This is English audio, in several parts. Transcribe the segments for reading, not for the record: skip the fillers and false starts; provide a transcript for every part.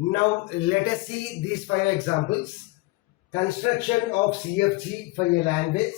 Now let us see these 5 examples. Construction of CFG for a language.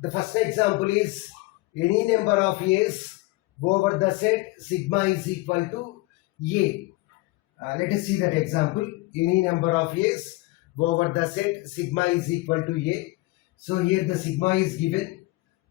The first example is any number of A's over the set sigma is equal to A. Let us see that example. Any number of A's over the set sigma is equal to A. So here the sigma is given.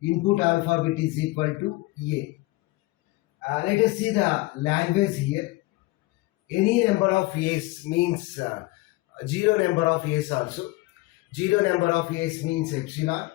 Input alphabet is equal to A. Let us see the language here. Any number of A's means 0 number of A's also. 0 number of A's means epsilon.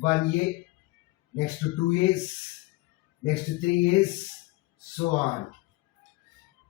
1A, next to 2A's, next to 3A's, so on.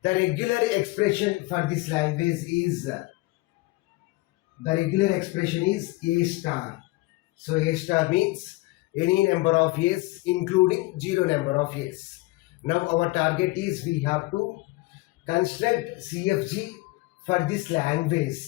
The regular expression for this language is A star. So A star means any number of A's including 0 number of A's. Now our target is we have to construct CFG for this language.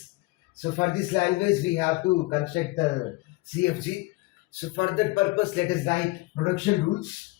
So for this language we have to construct the CFG. So for that purpose let us write production rules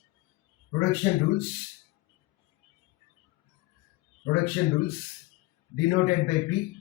denoted by P.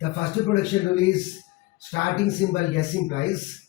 The first production rule is starting symbol S implies.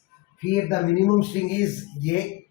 Here the minimum string is A.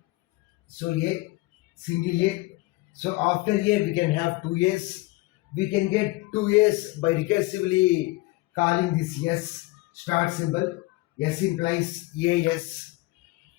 So A, single A. So after A we can have 2A's. We can get 2A's by recursively calling this S start symbol. S implies AS.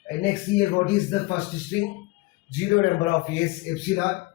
And next here what is the first string? 0 number of A's, epsilon.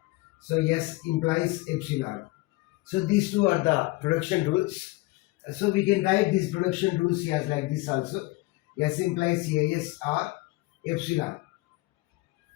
So S implies epsilon. So these two are the production rules. So we can write these production rules as like this also. S implies AS or epsilon.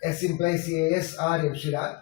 S implies AS or epsilon.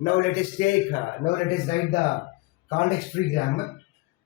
Now let us write the context-free grammar.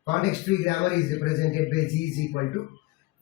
Context-free grammar is represented by G is equal to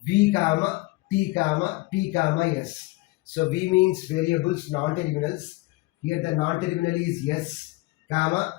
V comma T comma P comma S. So V means variables, non-terminals. Here the non-terminal is S comma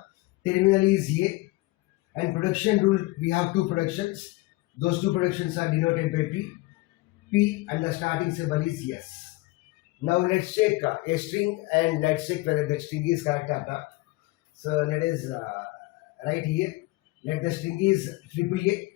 terminal is A. And production rule, we have two productions. Those two productions are denoted by P and the starting symbol is S. Now let's check a string and let's check whether the string is correct or not. So let us write here. Let the string is AAA.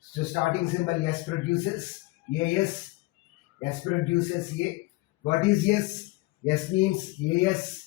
So starting symbol S produces AS. S produces A. What is S? S means AS.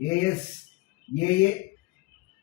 AS. AA.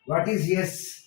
What is S?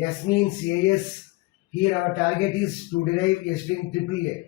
S means AS. Here our target is to derive a string AAA.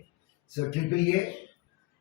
So AAA.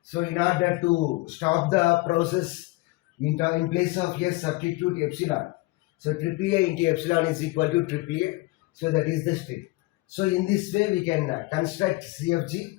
So in order to stop the process, in place of S substitute epsilon. So AAA into epsilon is equal to AAA. So that is the string. So in this way we can construct CFG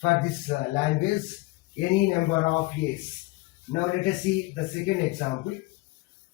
for this language any number of A's. Now let us see the second example.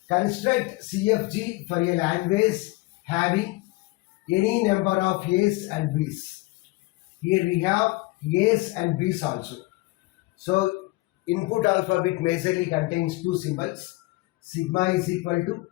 Construct CFG for a language having any number of A's and B's. Here we have A's and B's also. So input alphabet majorly contains two symbols. Sigma is equal to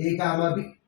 A comma B.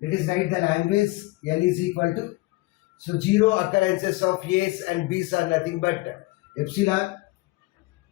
Let us write the language L is equal to. So 0 occurrences of A's and B's are nothing but epsilon.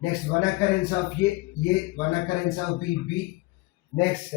Next 1 occurrence of A, 1 occurrence of B. Next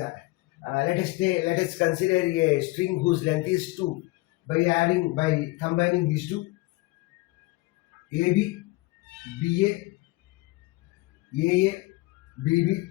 let us consider a string whose length is 2 by combining these two. AB, BA, AA, BB.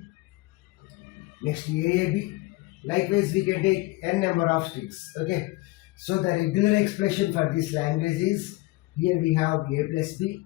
Next AAB. Likewise we can take n number of strings. Okay. So the regular expression for this language is, here we have A plus B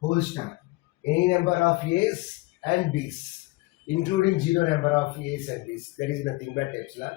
whole star. Any number of A's and B's, including 0 number of A's and B's. That is nothing but epsilon.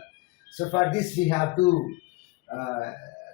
So for this we have to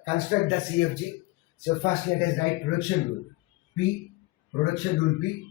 construct the CFG. So first let us write production rule P. Production rule P.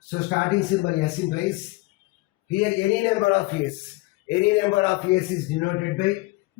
So starting symbol S implies here any number of A's. Any number of A's is denoted by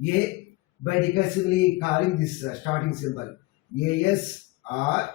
A by recursively calling this starting symbol AS, or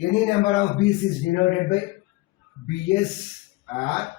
any number of B's is denoted by BS, or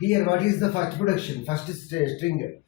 here what is the first production? First string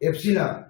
epsilon.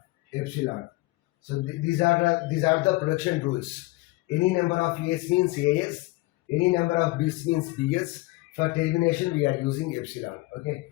So these are the production rules. Any number of A's means AS, any number of B's means BS. For termination we are using epsilon. Okay.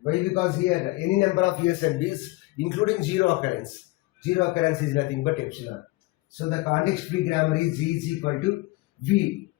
Why? Because here any number of A's and B's including 0 occurrence. Zero occurrence is nothing but epsilon. So the context free grammar is G is equal to V.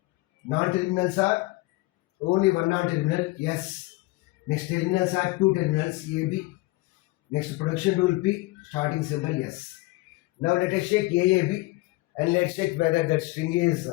Non-terminals are only one non-terminal, S. Next terminals are two terminals, AB. Next production rule P, starting symbol S. Now let us check AAB and let's check whether that string is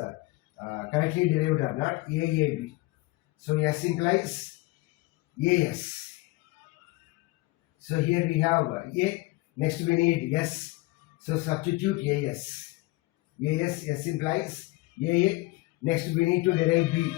correctly derived or not. AAB. So S implies AS. So here we have A. Next we need S. So substitute AS. S implies AA. Next we need to derive B.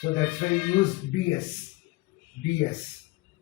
So that's why we use BS.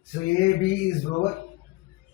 So AAB is over.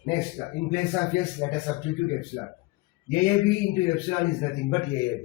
Next, in place of S, let us substitute epsilon. AAB into epsilon is nothing but AAB.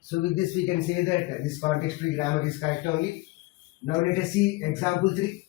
So with this we can say that this context free grammar is correct only. Now let us see example 3.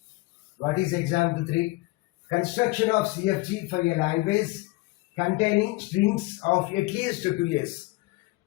What is example 3? Construction of CFG for a language containing strings of at least 2s.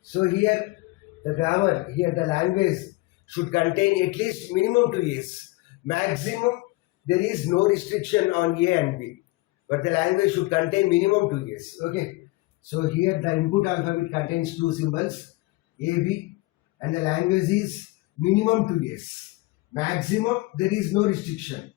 So here the grammar, here the language should contain at least minimum 2s. Maximum, there is no restriction on A and B. But the language should contain minimum 2s. Okay. So here the input alphabet contains two symbols, A, B, and the language is minimum 2s. Maximum, there is no restriction.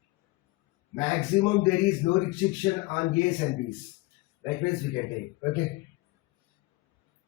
Maximum, there is no restriction on A's and B's. Likewise, we can take. Okay.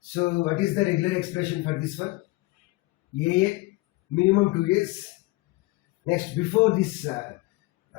So, what is the regular expression for this one? A, minimum 2A's. Next, before this A,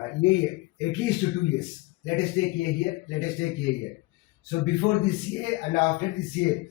at least 2A's. Let us take A here. Let us take A here. So, before this A and after this A,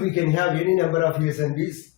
we can have any number of A's and B's.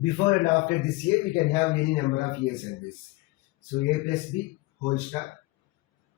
Before and after this A, we can have any number of A's and B's. So, A plus B whole star,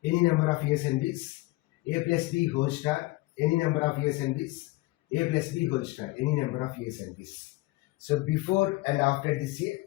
any number of A's and B's. A plus B whole star, any number of A's and B's. A plus B whole star, any number of A's and B's. So before and after this A,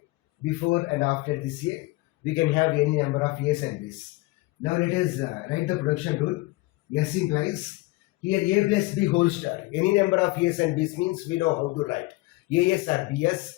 we can have any number of A's and B's. Now let us write the production rule. S implies here A plus B whole star, any number of A's and B's means we know how to write AS or BS.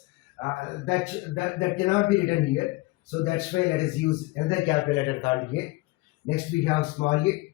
That cannot be written here. So that's why let us use another capital letter called A. Next we have small a.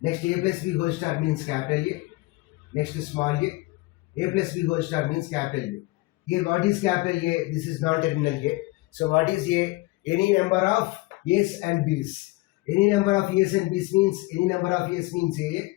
Next A plus B whole star means capital A. Next small a. A plus B whole star means capital A. Here what is capital A? This is non-terminal A. So what is A? Any number of A's and B's. Any number of A's and B's means any number of A's means A.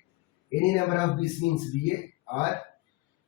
Any number of B's means BA. Or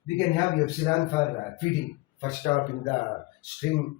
we can have epsilon for fitting, for stopping the string.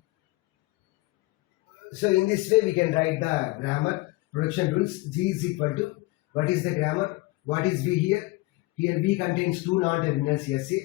So in this way we can write the grammar production rules. G is equal to, what is the grammar? What is V here? Here V contains two non-terminals SA.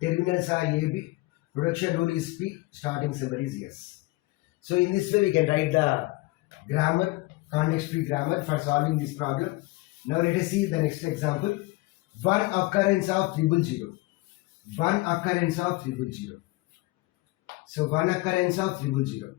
Terminals are AB. Production rule is P. Starting symbol is S. So in this way we can write the grammar, context free grammar for solving this problem. Now let us see the next example. One occurrence of 000. One occurrence of 000. So one occurrence of 000.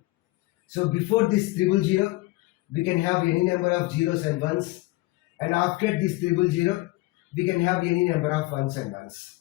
So before this 000, we can have any number of zeros and ones, and after this 000, we can have any number of ones and ones.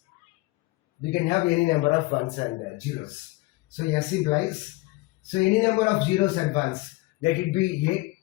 We can have any number of ones and zeros. So S implies, so any number of zeros and ones, let it be A.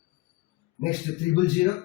Next 000,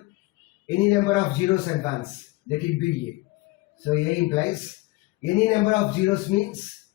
any number of zeros and ones, let it be A. So A implies, any number of zeros means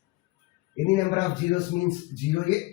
0A.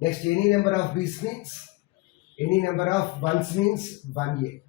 Next, any number of B's means, any number of ones means 1A.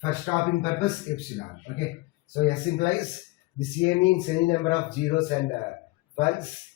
For stopping purpose, epsilon. Okay. So S implies this A means any number of zeros and ones.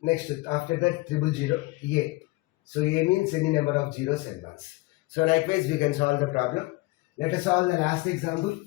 Next, after that 000, A. So A means any number of zeros and ones. So likewise, we can solve the problem. Let us solve the last example.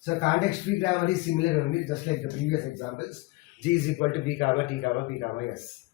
So context free grammar is similar only, just like the previous examples. G is equal to B comma T comma P comma S.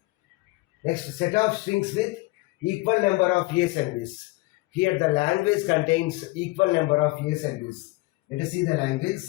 Next, set of strings with equal number of A's and B's. Here the language contains equal number of A's and B's. Let us see the language.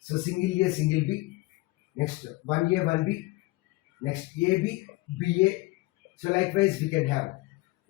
So single A, single B. Next 1A, 1B. Next AB, BA. So likewise we can have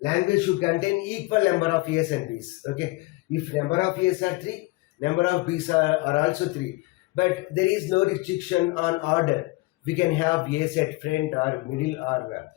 language should contain equal number of A's and B's. Okay. If number of A's are 3, number of B's are also 3. But there is no restriction on order. We can have A set front or middle or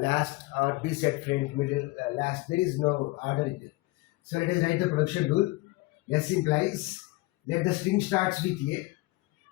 last, or B set front, middle, last. There is no order in it. So let us write the production rule. S implies Let the string starts with A,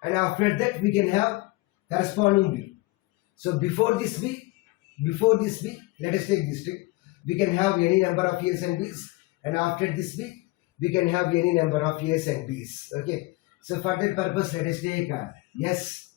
and after that we can have corresponding B. So before this B, let us take this string. We can have any number of A's and B's, and after this B, we can have any number of A's and B's. Okay. So for that purpose, let us take S.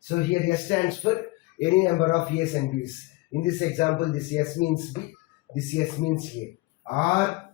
So here S stands for any number of A's and B's. In this example, this S means B, this S means A. Or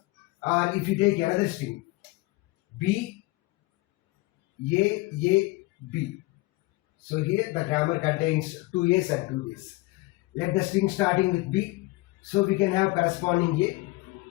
if you take another string, B, A, B. So here the grammar contains 2 A's and 2 B's. Let the string starting with B. So we can have corresponding A.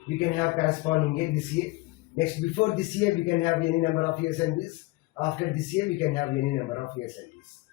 We can have corresponding A, this A. Next, before this A, we can have any number of A's and B's. After this A, we can have any number of A's and B's.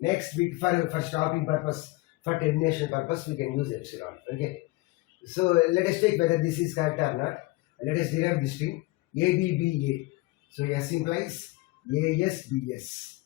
Next, for stopping purpose, for termination purpose, we can use epsilon. Okay. So let us take whether this is correct or not. Let us derive the string ABBA. So S implies AS, BS.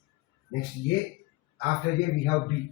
Next A, after A we have B.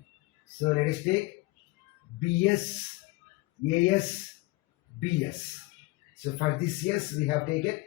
So let us take BS, AS, BS. So for this S we have taken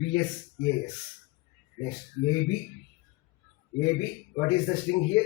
BS, AS. Next AB, what is the string here?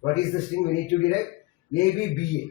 What is the string we need to derive? ABBA.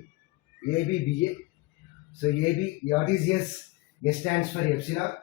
So AB, what is S? S stands for epsilon.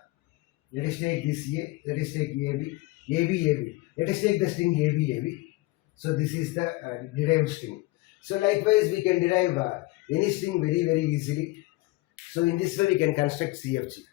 Let us take this A, let us take AB. Let us take the string AB. So this is the derived string. So likewise we can derive any string very easily. So in this way we can construct CFG.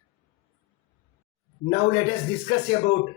Now let us discuss about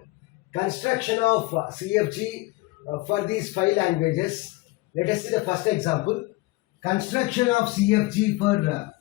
construction of CFG for these 5 languages. Let us see the first example. Construction of CFG for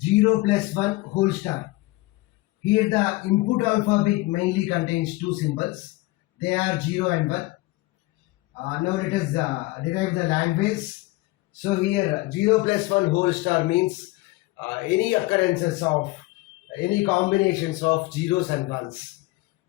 0 plus 1 whole star. Here the input alphabet mainly contains 2 symbols. They are 0 and 1. Now let us derive the language. So here 0 plus 1 whole star means any occurrences of any combinations of zeros and ones.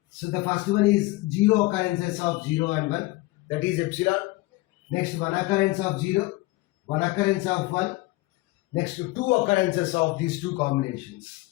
So the first one is 0 occurrences of 0 and 1, that is epsilon. Next 1 occurrence of 0, 1 occurrence of 1. Next 2 occurrences of these 2 combinations.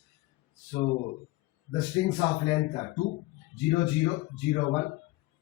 So the strings of length are 2, 0, 0, 0, 1,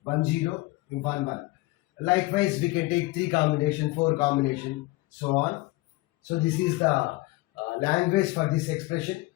1, 0, 1, 1. Likewise we can take 3 combination, 4 combination, so on. So this is the language for this expression.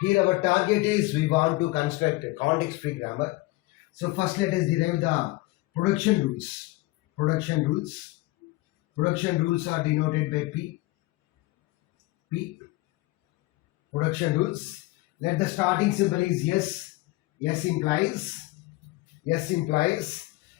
Here our target is we want to construct a context-free grammar. So first let us derive the production rules. Production rules are denoted by P. Production rules. Let the starting symbol is S. S implies.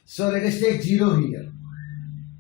So let us take 0 here.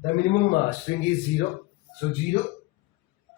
The minimum string is 0. So 0.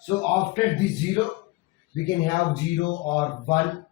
So after this 0, we can have 0 or 1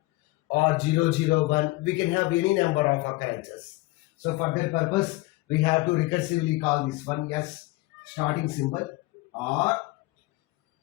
or 0, 0, 1. We can have any number of occurrences. So for that purpose, we have to recursively call this one as starting symbol, or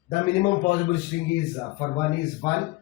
the minimum possible string is for 1 is 1.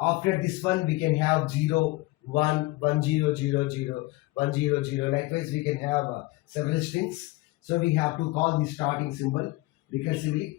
After this one, we can have 0, 1, 1, 0, 0, 0, 1, 0, 0. Likewise, we can have several strings. So we have to call the starting symbol recursively.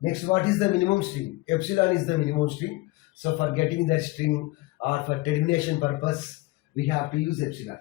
Next, what is the minimum string? Epsilon is the minimum string. So for getting that string or for termination purpose, we have to use epsilon.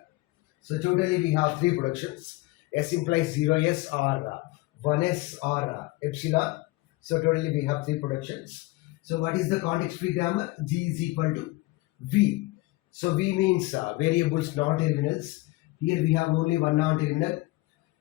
So totally we have 3 productions. S implies 0s or 1s or epsilon. So totally we have 3 productions. So what is the context-free grammar? G is equal to V. So V means variables, non-terminals. Here we have only one non-terminal.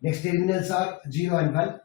Next terminals are 0 and 1.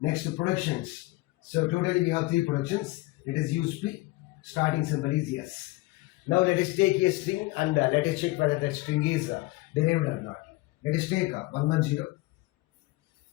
Next productions. So totally we have 3 productions. Let us use P. Starting symbol is S. Now let us take a string and let us check whether that string is derived or not. Let us take 110.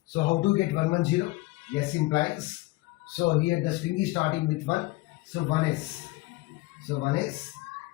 So how to get 110? S implies. So here the string is starting with 1. So 1s. So 1s.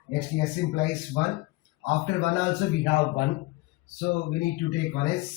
Next S implies 1. After 1 also we have 1. So we need to take 1s.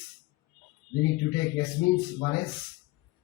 We need to take S means 1s.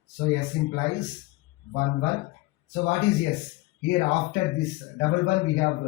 So S implies 1, 1. So what is S? Here after this double 1 we have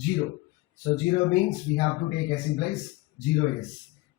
0. So 0 means we have to take S implies 0s.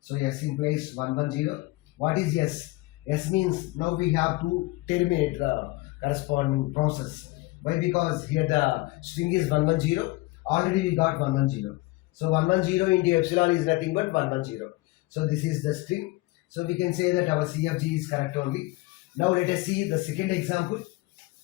So S implies 1, 1, 0. What is S? S means now we have to terminate the corresponding process. Why? Because here the string is 110. Already we got 110. So 110 into epsilon is nothing but 110. So this is the string. So we can say that our CFG is correct only. Now let us see the second example.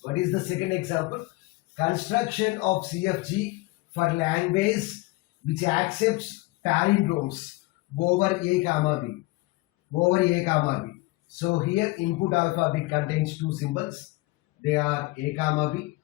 What is the second example? Construction of CFG for language which accepts palindromes over A comma B. Over A comma B. So here input alphabet contains two symbols. They are A comma B.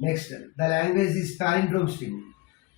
Next, the language is palindrome string.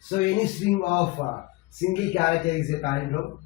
So any string of single character is a palindrome.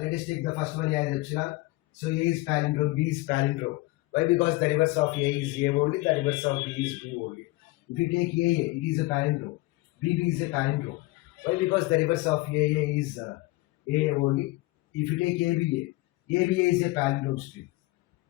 Let us take the first one as epsilon. So A is palindrome, B is palindrome. Why? Because the reverse of A is A only, the reverse of B is B only. If you take AA, it is a palindrome. BB is a palindrome. Why? Because the reverse of AA is A only. If you take ABA, ABA is a palindrome string.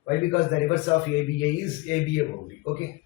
Why? Because the reverse of ABA is ABA only. Okay.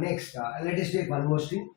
Next, let us take one more string.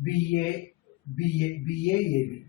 BA, AB.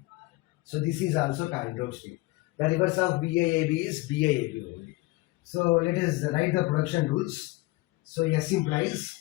So this is also palindrome string. The reverse of BAAB is BAAB only. So let us write the production rules. So S implies.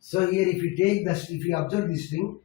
So here if you observe this string,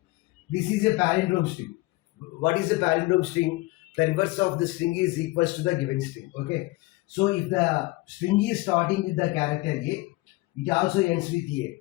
this is a palindrome string. What is a palindrome string? The reverse of the string is equals to the given string. Okay. So if the string is starting with the character A, it also ends with A.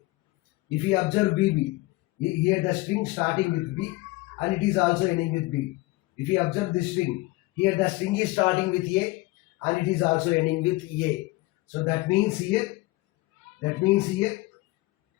If you observe BB, here the string starting with B and it is also ending with B. If you observe this string, here the string is starting with A and it is also ending with A. So that means here,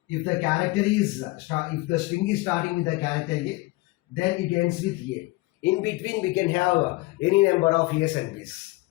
if the character is, if the string is starting with the character A, then it ends with A. In between we can have any number of A's and B's.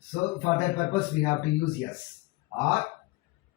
So for that purpose we have to use S. Or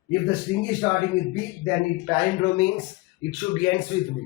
if the string is starting with B, then it palindrome means it should ends with B.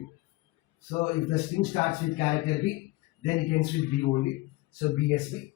So if the string starts with character B, then it ends with B only. So BSB.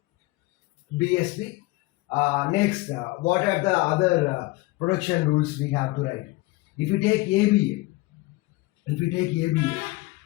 Next, what are the other production rules we have to write? If you take ABA,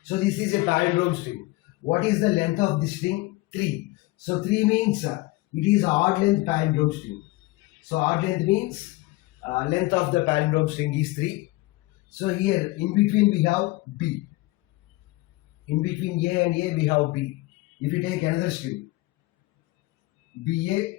so this is a palindrome string. What is the length of this string? 3. So 3 means it is odd length palindrome string. So odd length means length of the palindrome string is 3. So here in between we have B. In between A and A we have B. If you take another string, BA,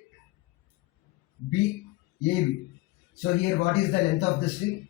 AB. So here what is the length of the string?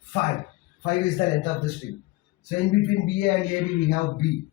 5. 5 is the length of the string. So in between BA and AB we have B.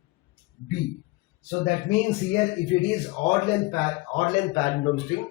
So that means here if it is odd length palindrome string,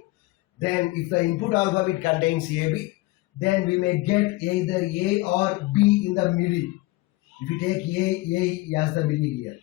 then if the input alphabet contains AB, then we may get either A or B in the middle. If you take A as the middle here,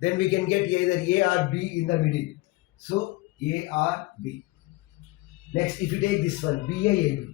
then we can get either A or B in the middle. So A or B. Next, if you take this one, BAAB.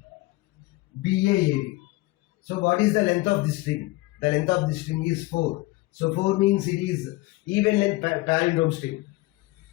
So what is the length of this string? The length of this string is 4. So 4 means it is even length palindrome string.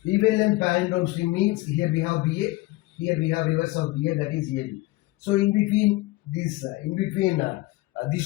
Even length palindrome string means here we have BA, here we have reverse of BA, that is AB. So in between these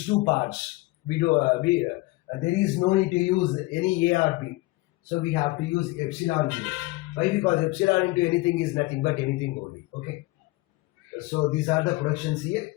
two parts, there is no need to use any A or B. So we have to use epsilon here. Why? Because epsilon into anything is nothing but anything only. Okay. So these are the productions here.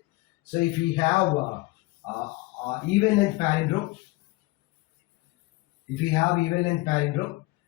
So if we have even length palindrome,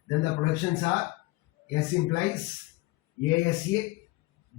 then the productions are S implies ASA,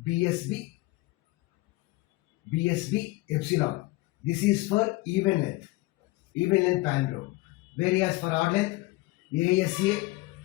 BSB, epsilon. This is for even length palindrome. Whereas for odd length, ASA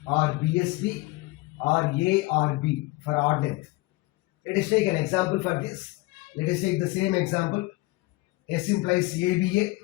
or BSB or A or B for odd length. Let us take an example for this. Let us take the same example. S implies ABA.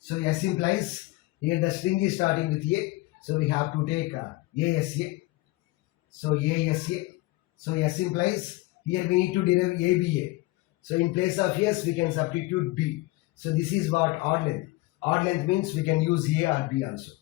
So S implies here the string is starting with A. So we have to take ASA. So ASA. So S implies here we need to derive ABA. So in place of S we can substitute B. So this is what odd length. Odd length means we can use A or B also.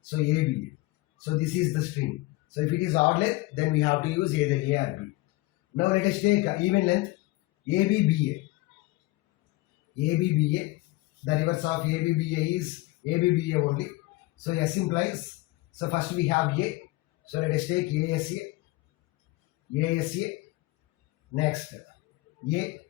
So ABA. So this is the string. So if it is odd length, then we have to use either A or B. Now let us take even length ABBA. The reverse of ABBA is ABBA only. So S implies. So first we have A. So let us take ASA. Next A.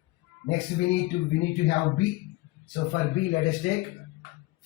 Next we need to have B. So for B let us take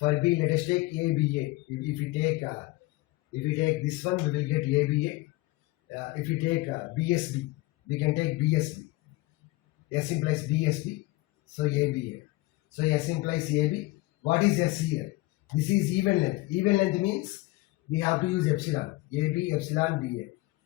ABA. If we take If we take this one, we will get ABA. If we take BSB, we can take BSB. S implies BSB, so ABA. So S implies AB. What is S here? This is even length. Even length means we have to use epsilon. AB, epsilon, BA.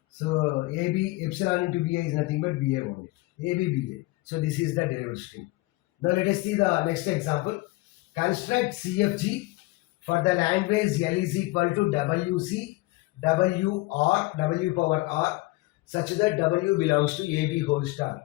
So AB, epsilon into BA is nothing but BA only. AB, BA. So this is the derived string. Now let us see the next example. Construct CFG for the language L is equal to WC, WR, W power R, such that W belongs to AB whole star.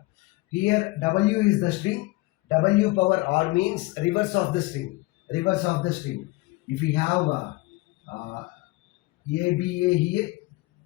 Here W is the string, W power R means reverse of the string. Reverse of the string. If we have ABA here,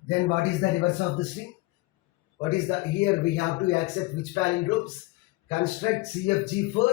then what is the reverse of the string? What is the, here we have to accept which palindromes? Construct CFG for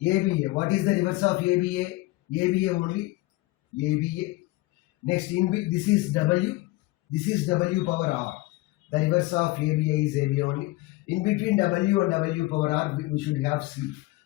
ABA. What is the reverse of ABA? ABA only. ABA. Next, this is W. This is W power R. The reverse of ABA is ABA only. In between W and W power R, we should have C.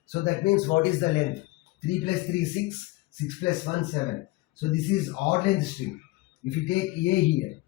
So that means what is the length? 3 plus 3, 6. 6 plus 1, 7. So this is odd length string. If you take A here,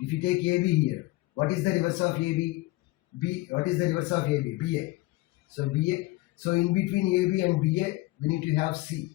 if you take AB here, what is the reverse of AB? B. What is the reverse of AB? BA. So BA. So in between AB and BA, we need to have C.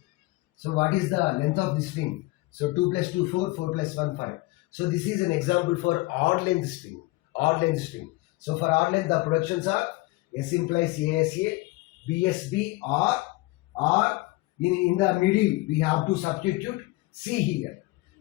So what is the length of this string? So 2 plus 2, 4, 4 plus 1, 5. So this is an example for odd length string. Odd length string. So for odd length, the productions are S implies ASA, BSB, or in the middle, we have to substitute C here.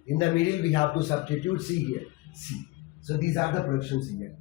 In the middle, we have to substitute C here. C. So these are the productions here.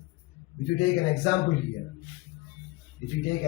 If you take an example here, if you take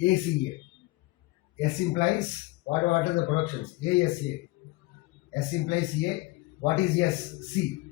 ACA, S implies, what are the productions? ASA. S implies A. What is S? C.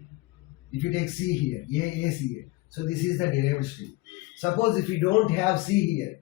If you take C here, ACA. So this is the derived string. Suppose if you don't have C here,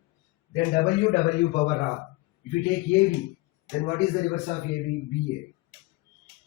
then W power R. If you take AB, then what is the reverse of AB? BA.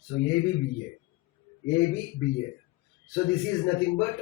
So AB, BA. So this is nothing but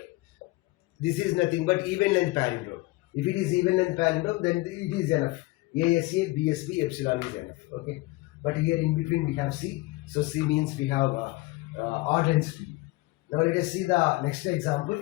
even length palindrome. If it is even length palindrome, then it is enough. ASA, BSB, epsilon is enough. Okay. But here in between we have C. So C means we have odd length string. Now let us see the next example.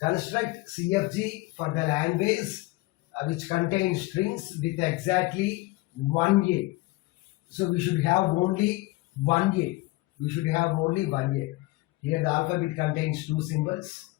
Construct CFG for the language which contains strings with exactly 1A. So we should have only 1A. Here the alphabet contains 2 symbols.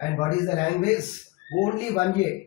And what is the language? Only 1A.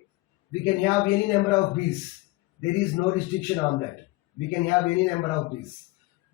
We can have any number of B's. There is no restriction on that. We can have any number of B's.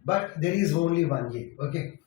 But there is only 1A. Okay.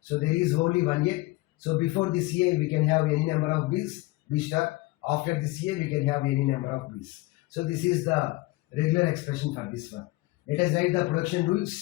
So there is only 1A. So before this A, we can have any number of B's, B star. After this A, we can have any number of B's. So this is the regular expression for this one. Let us write the production rules.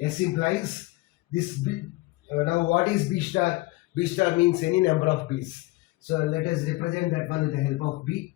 S implies this B. Now what is B star? B star means any number of B's. So let us represent that one with the help of B.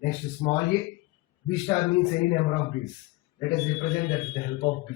Next small a. B star means any number of B's. Let us represent that with the help of B.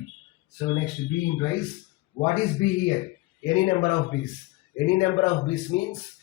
So next B implies, what is B here? Any number of B's. Any number of B's means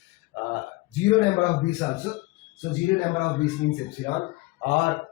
0 number of B's also. So 0 number of B's means epsilon, or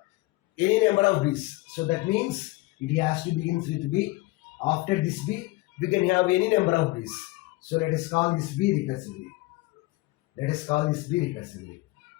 any number of B's. So that means it has to begin with B. After this B, we can have any number of B's. So let us call this B recursively.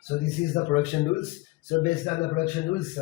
So this is the production rules. So based on the production rules,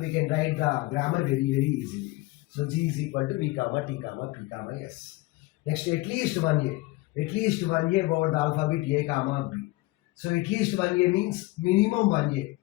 we can write the grammar very easily. So G is equal to V comma T comma P comma S. Next, at least 1A. At least 1A over the alphabet A comma B. So at least 1A means minimum 1A.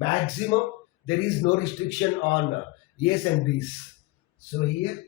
Maximum, there is no restriction on A's and B's. So here,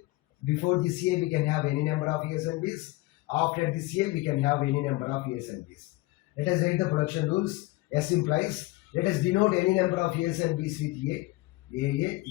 before this A, we can have any number of A's and B's. After this A, we can have any number of A's and B's. Let us write the production rules. S implies, let us denote any number of A's and B's with A.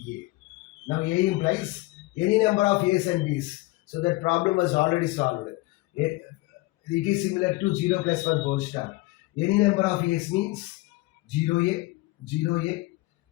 Now A implies any number of A's and B's. So that problem was already solved. It is similar to 0 plus 1 whole star. Any number of A's means 0A.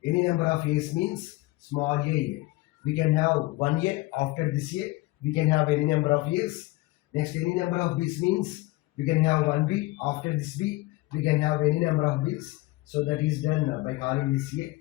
Any number of A's means small a. We can have 1A. After this A, we can have any number of A's. Next, any number of B's means we can have 1B. After this B, we can have any number of B's. So that is done by calling this A.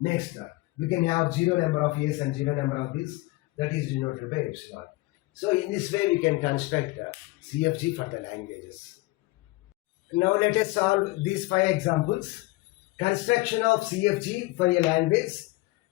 Next, we can have zero number of A's and zero number of B's, that is denoted by epsilon. So in this way we can construct CFG for the languages. Now let us solve these 5 examples. Construction of CFG for a language.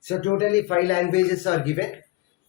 So totally 5 languages are given.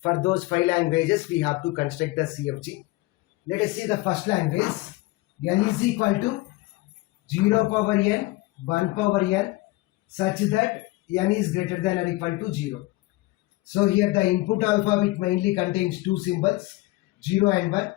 For those 5 languages we have to construct the CFG. Let us see the first language. N is equal to 0 power n, 1 power n, such that n is greater than or equal to 0. So here the input alphabet mainly contains 2 symbols, 0 and 1.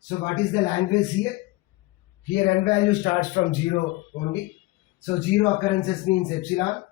So what is the language here? Here n value starts from 0 only. So 0 occurrences means epsilon,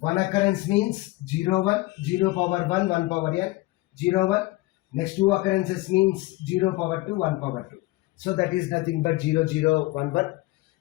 1 occurrence means 0 1, 0 power 1, 1 power n, 0 1. Next 2 occurrences means 0 power 2, 1 power 2. So that is nothing but 0 0 1 1.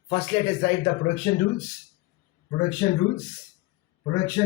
First let us write the production rules. Production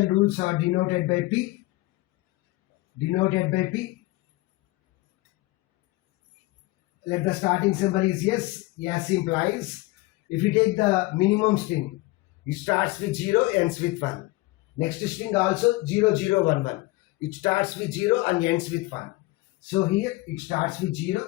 rules are denoted by P. Let the starting symbol is S. S implies if you take the minimum string, it starts with 0, ends with 1. Next string also 0 0 1 1. It starts with 0 and ends with 1. So here it starts with 0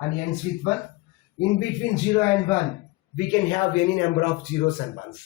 and ends with 1. In between 0 and 1, we can have any number of zeros and ones.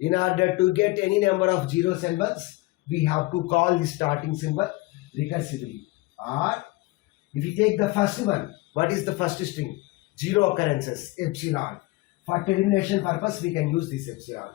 In order to get any number of zeros and ones, we have to call the starting symbol recursively. Or if you take the first one, what is the first string? 0 occurrences, epsilon. For termination purpose, we can use this epsilon.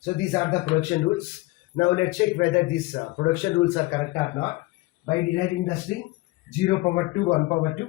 So these are the production rules. Now let's check whether these production rules are correct or not by deriving the string 0 power 2, 1 power 2.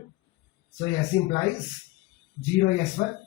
So S implies 0 S1.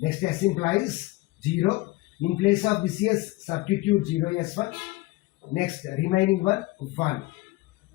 Next S implies 0. In place of this S, substitute 0 S1. Next remaining one, 1.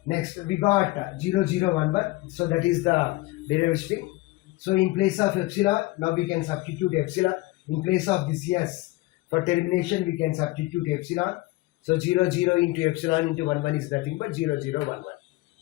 Next we got 0 0 1 1. So that is the derived string. So in place of epsilon, now we can substitute epsilon. In place of this S, for termination we can substitute epsilon. So 0 0 into epsilon into 1 1 is nothing but 0 0 1 1.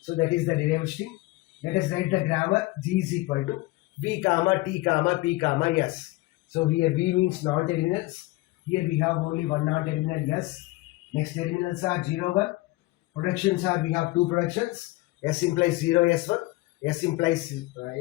So that is the derived string. Let us write the grammar. G is equal to V comma T comma P comma S. So here V means non-terminals. Here we have only one non-terminal S. Next terminals are 0 1. Productions are, we have 2 productions. S implies 0 S1. S implies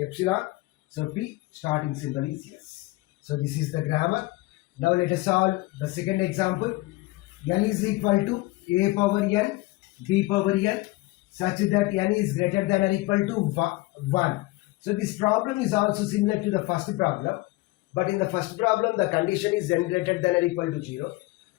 epsilon. So P starting symbol is S. So this is the grammar. Now let us solve the second example. N is equal to A power N, B power N, such that N is greater than or equal to 1. So this problem is also similar to the first problem. But in the first problem, the condition is N greater than or equal to 0.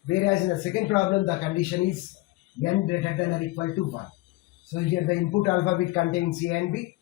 Whereas in the second problem, the condition is N greater than or equal to 1. So here the input alphabet contains A and B.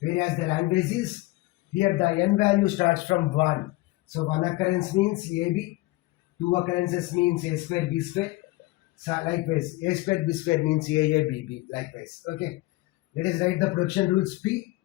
Whereas the language is, here the N value starts from 1. So 1 occurrence means AB. 2 occurrences means A square B square. So likewise, A square B square means AA BB. Likewise. Okay. Let us write the production rules P.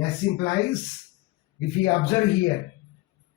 S implies, if we observe here,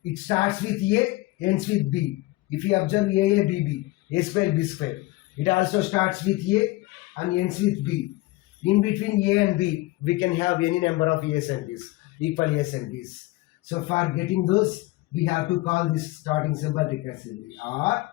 it starts with A, ends with B. If we observe AA BB, A square B square, it also starts with A and ends with B. In between A and B, we can have any number of A's and B's, equal A's and B's. So for getting those, we have to call this starting symbol recursively. Or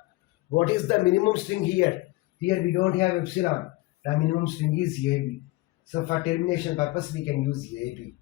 what is the minimum string here? Here we don't have epsilon. The minimum string is AB. So for termination purpose, we can use AB.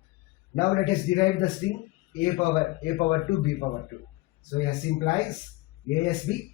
Now let us derive the string A power 2, B power 2. So S implies ASB.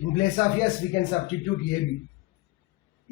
In place of S, we can substitute AB.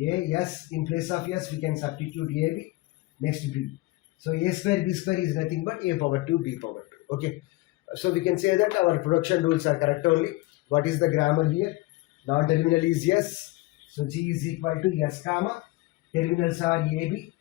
AS, in place of S, we can substitute AB. Next B. So A square B square is nothing but A power 2, B power 2. Okay. So we can say that our production rules are correct only. What is the grammar here? Non-terminal is S. So G is equal to S comma. Terminals are AB.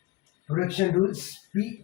Production rules P.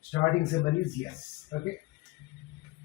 Starting symbol is S. Okay.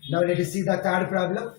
Now let us see the third problem.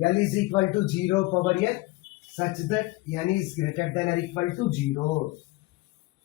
L is equal to 0 power N such that N is greater than or equal to 0.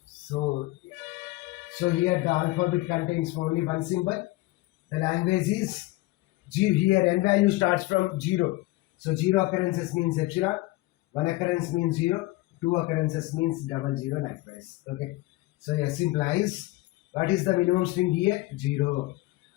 So here the alphabet contains only one symbol. The language is here N value starts from 0. So 0 occurrences means epsilon. 1 occurrence means 0. 2 occurrences means 00 likewise. Okay. So S implies, what is the minimum string here? 0.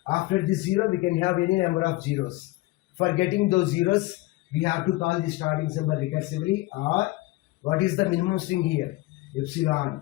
After this 0, we can have any number of zeros. For getting those zeros, we have to call the starting symbol recursively. Or What is the minimum string here? Epsilon.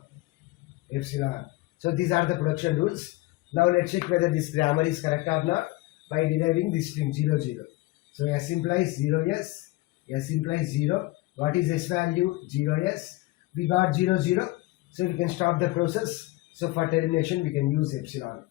Epsilon. So these are the production rules. Now let's check whether this grammar is correct or not by deriving this string 0, 0. So S implies 0, yes. S implies 0. What is S value? 0, yes. We got 0, 0. So we can stop the process. So for termination we can use epsilon.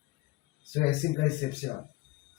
So S implies epsilon.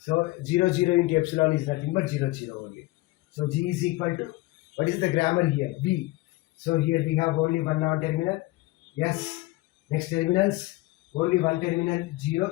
So 0, 0 into epsilon is nothing but 0, 0 only. So G is equal to, what is the grammar here? B. So here we have only one non-terminal. Yes. Next terminals, only one terminal, 0.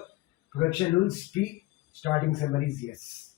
Production rules, P. Starting symbol is yes.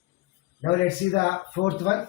Now let's see the fourth one.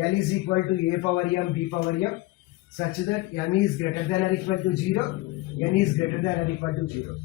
L is equal to A power M, B power M, such that M is greater than or equal to 0, N is greater than or equal to 0.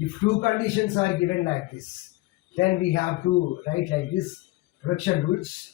If two conditions are given like this, then we have to write like this. Production rules,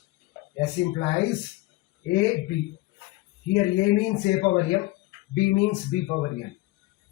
S implies A, B. Here A means A power M, B means B power M.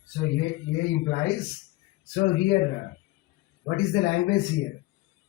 So A implies, so here what is the language here?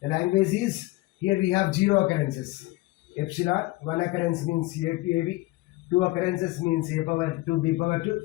The language is, here we have 0 occurrences. Epsilon, 1 occurrence means AB, 2 occurrences means A power 2, B power 2.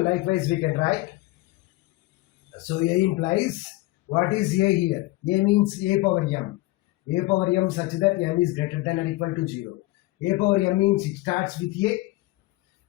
Likewise we can write. So A implies, what is A here? A means A power M. A power M such that M is greater than or equal to 0. A power M means it starts with A.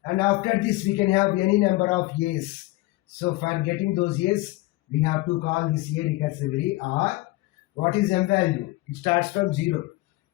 And after this we can have any number of A's. So for getting those A's, we have to call this A recursively, or what is M value? It starts from 0.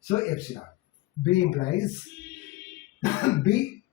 So epsilon. B implies B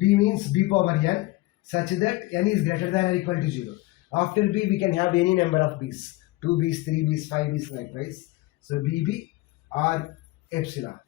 means B power N such that N is greater than or equal to 0. After B we can have any number of B's. 2 B's, 3 B's, 5 B's likewise. So BB or epsilon.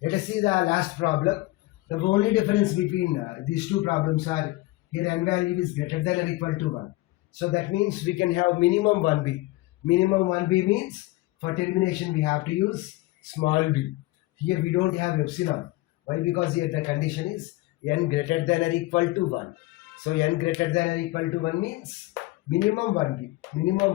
Let us see the last problem. The only difference between these two problems are here N value is greater than or equal to 1. So that means we can have minimum 1B. Minimum 1B means for termination we have to use small b. Here we don't have epsilon. Why? Because here the condition is N greater than or equal to 1. So N greater than or equal to 1 means minimum 1B. Minimum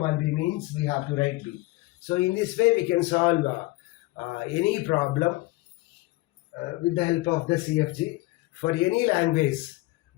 1B means we have to write B. So in this way we can solve any problem with the help of the CFG. For any language,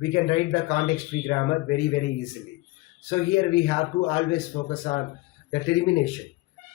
we can write the context-free grammar very, very easily. So here we have to always focus on the termination.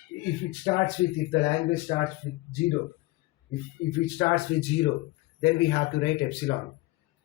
If the language starts with 0, if it starts with 0, then we have to write epsilon.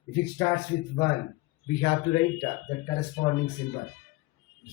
If it starts with 1, we have to write the corresponding symbol.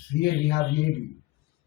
Here we have AB.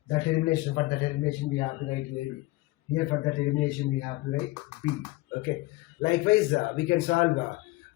For the termination we have to write AB. Here for the termination we have to write B. Okay. Likewise, we can solve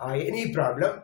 any problem.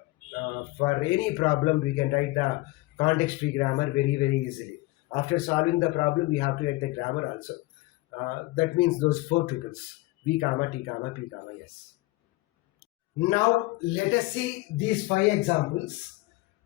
For any problem, we can write the context-free grammar very, very easily. After solving the problem, we have to write the grammar also. That means those 4 tuples, B, comma, T, comma, P, comma, S. Now, let us see these 5 examples.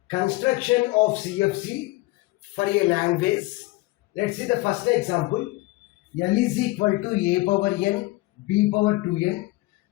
Construction of CFG for a language. Let's see the first example. L is equal to A power N, B power 2N,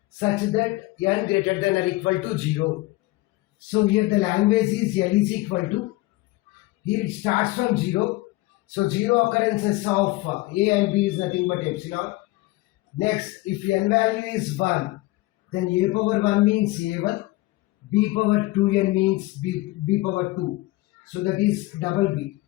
such that N greater than or equal to 0. So here the language is L is equal to, here it starts from 0. So 0 occurrences of A and B is nothing but epsilon. Next, if N value is 1, then A power 1 means A1, B power 2N means B power 2. So that is double B.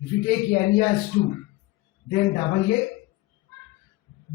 If you take N as 2, then double A,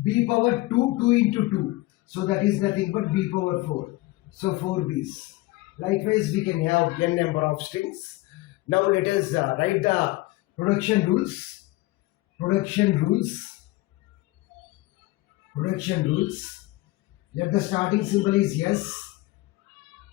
B power 2, 2 into 2. So that is nothing but B power 4. So 4 B's. Likewise, we can have n number of strings. Now let us write the production rules. Production rules. Let the starting symbol is S.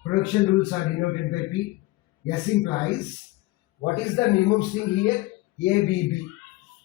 Production rules are denoted by P. S implies, what is the minimum string here? A, B, B.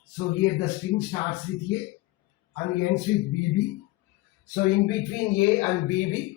So here the string starts with A and ends with BB. So in between A and BB,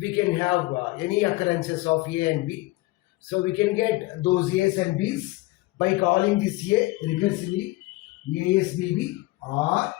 we can have any occurrences of A and B. So we can get those A's and B's by calling this A recursively ASBB, or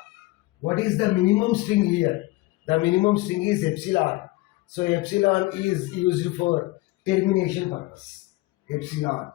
what is the minimum string here? The minimum string is epsilon. So epsilon is used for termination purpose. Epsilon.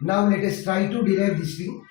Now let us try to derive this string.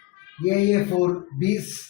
AA for B's.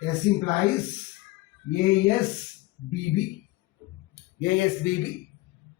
S implies ASBB. ASBB.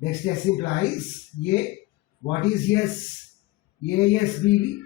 Next S implies A. What is S? ASBB.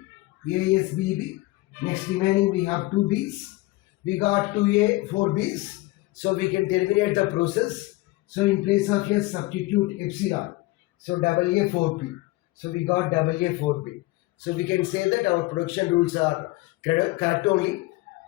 ASBB. Next remaining we have 2 B's. We got 2A, 4 B's. So we can terminate the process. So in place of S, substitute epsilon. So double A 4B. So we got double A 4B. So we can say that our production rules are correct only.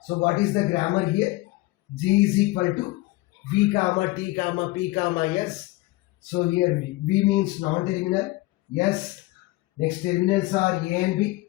So what is the grammar here? G is equal to V comma T comma P comma S. So here V means non-terminal. Yes. Next terminals are A and B.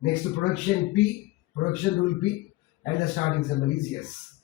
Next production P, production rule P, and the starting symbol is yes.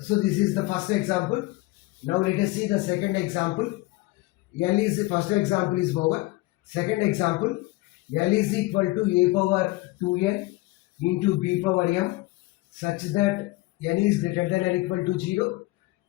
So this is the first example. Now let us see the second example. L is the first example is over. Second example, L is equal to A power 2n into B power m such that n is greater than or equal to 0,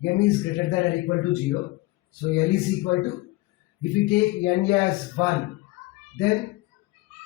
m is greater than or equal to 0. So L is equal to, if we take n as 1, then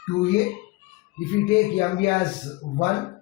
2a. If we take m as 1,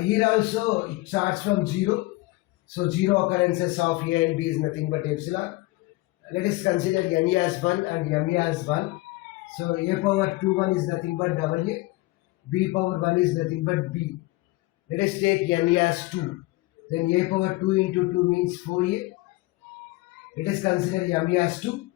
here also it starts from 0. So 0 occurrences of A and B is nothing but epsilon. Let us consider n as 1 and m as 1. So A power 2 1 is nothing but double A. B power 1 is nothing but B. Let us take n as 2. Then A power 2 into 2 means 4A. Let us consider m as 2.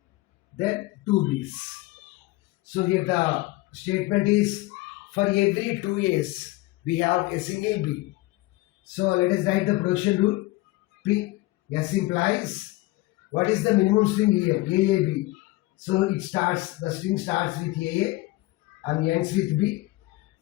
Then 2 B's. So here the statement is for every 2 A's we have a single B. So let us write the production rule. P. S implies, what is the minimum string here? AAB. So it starts, the string starts with AA and ends with B.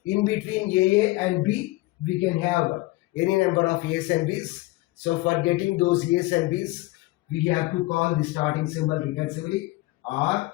In between AA and B, we can have any number of A's and B's. So for getting those A's and B's, we have to call the starting symbol recursively. Or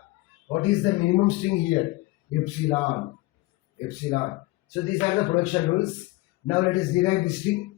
what is the minimum string here? Epsilon. Epsilon. So these are the production rules. Now let us derive the string.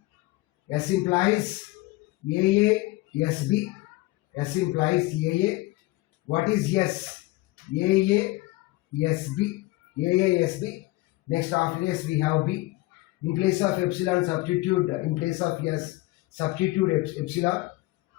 S implies AA, SB. S implies AA. What is S? AA, SB. AA, SB. Next after S we have B. In place of epsilon substitute, in place of S substitute epsilon.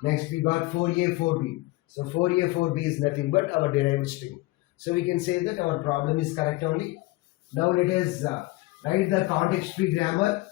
Next we got 4A, 4B. So 4A, 4B is nothing but our derived string. So we can say that our problem is correct only. Now let us write the context-free grammar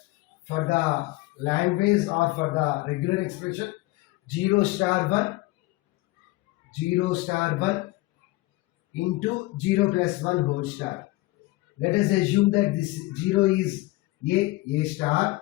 for the language or for the regular expression. 0 star 1, 0 star 1 into 0 plus 1 whole star. Let us assume that this 0 is A star.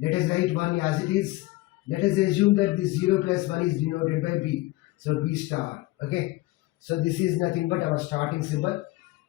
Let us write 1 as it is. Let us assume that this 0 plus 1 is denoted by B. So B star. Okay. So this is nothing but our starting symbol.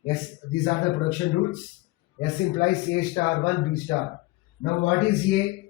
Yes, these are the production rules. S implies A star 1, B star. Now what is A?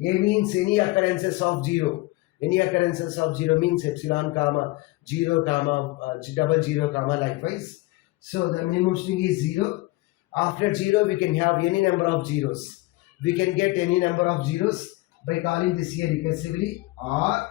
A means any occurrences of 0. Any occurrences of 0 means epsilon comma 0 comma double 0 comma likewise. So the minimum string is 0. After 0 we can have any number of zeros. We can get any number of zeros by calling this here recursively, or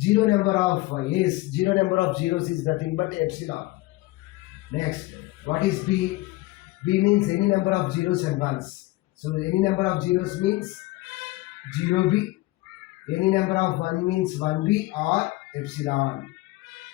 0 number of A's, 0 number of zeros is nothing but epsilon. Next, what is B? B means any number of zeros and ones. So any number of zeros means 0B. Any number of 1 means 1B or epsilon.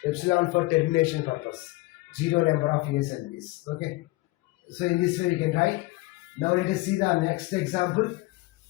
Epsilon for termination purpose. 0 number of A's and B's. Okay. So in this way we can write. Now let us see the next example.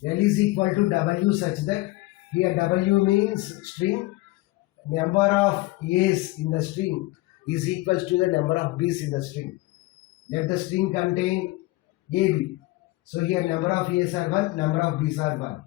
L is equal to W such that here W means string. Number of A's in the string is equal to the number of B's in the string. Let the string contain AB. So here number of A's are 1, number of B's are 1.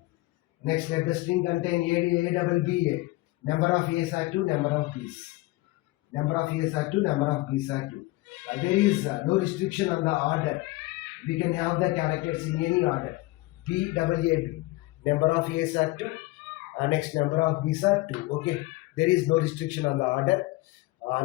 Next, let the string contain A double B A. Number of A's are 2, number of B's. Number of A's are 2, number of B's are 2. There is no restriction on the order. We can have the characters in any order. B double A B. Number of A's are 2. Next, number of B's are 2. Okay. There is no restriction on the order.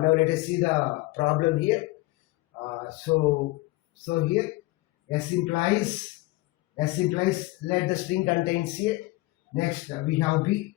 Now let us see the problem here. So here S implies let the string contains A. Next we have B.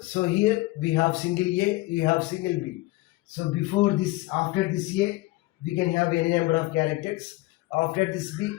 So here we have single A, we have single B. So before this, after this A, we can have any number of characters. After this B,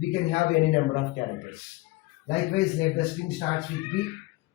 we can have any number of characters. Likewise, let the string starts with B.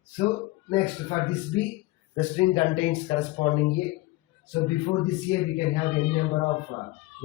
So next for this B, the string contains corresponding A. So before this A we can have any number of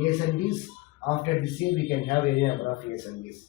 A's and B's. After this A we can have any number of A's and B's.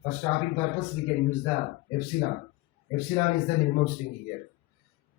For stopping purpose we can use the epsilon. Epsilon is the minimum string here.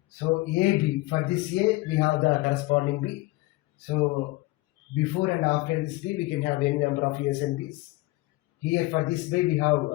So A, B, for this A we have the corresponding B. So before and after this B we can have any number of A's and B's. Here for this B we have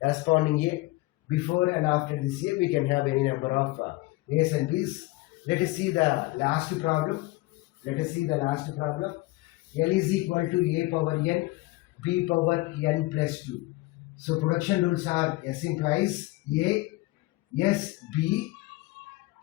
corresponding A. Before and after this A we can have any number of A's and B's. Let us see the last problem. Let us see the last problem. L is equal to A power n, B power n plus 2. So production rules are S implies A, S, B.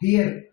Here,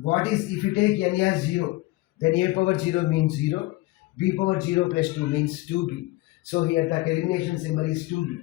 what is, if you take n as 0, then A power 0 means 0, B power 0 plus 2 means 2B. So here the elimination symbol is 2B.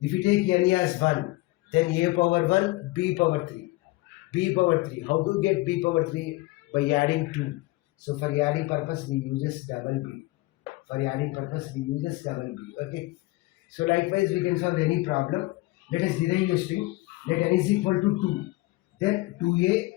If you take n as 1, then A power 1, B power 3. B power 3. How to get B power 3? By adding 2. So for adding purpose we uses double B. For adding purpose we uses double B. Okay. So likewise we can solve any problem. Let us derive a string. Let n is equal to 2. Then 2a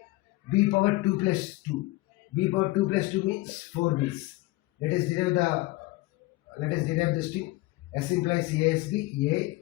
b power 2 plus 2. B power 2 plus 2 means 4 b's. Let us derive the string. S implies ASB. A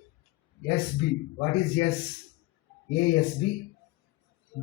S B. What is S? A S B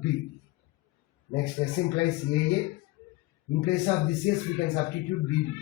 B. Next S implies AA. In place of this S we can substitute BB.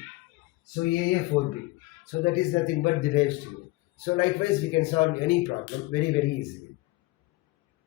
So AA 4B. So that is nothing but derived string. So likewise we can solve any problem very easily.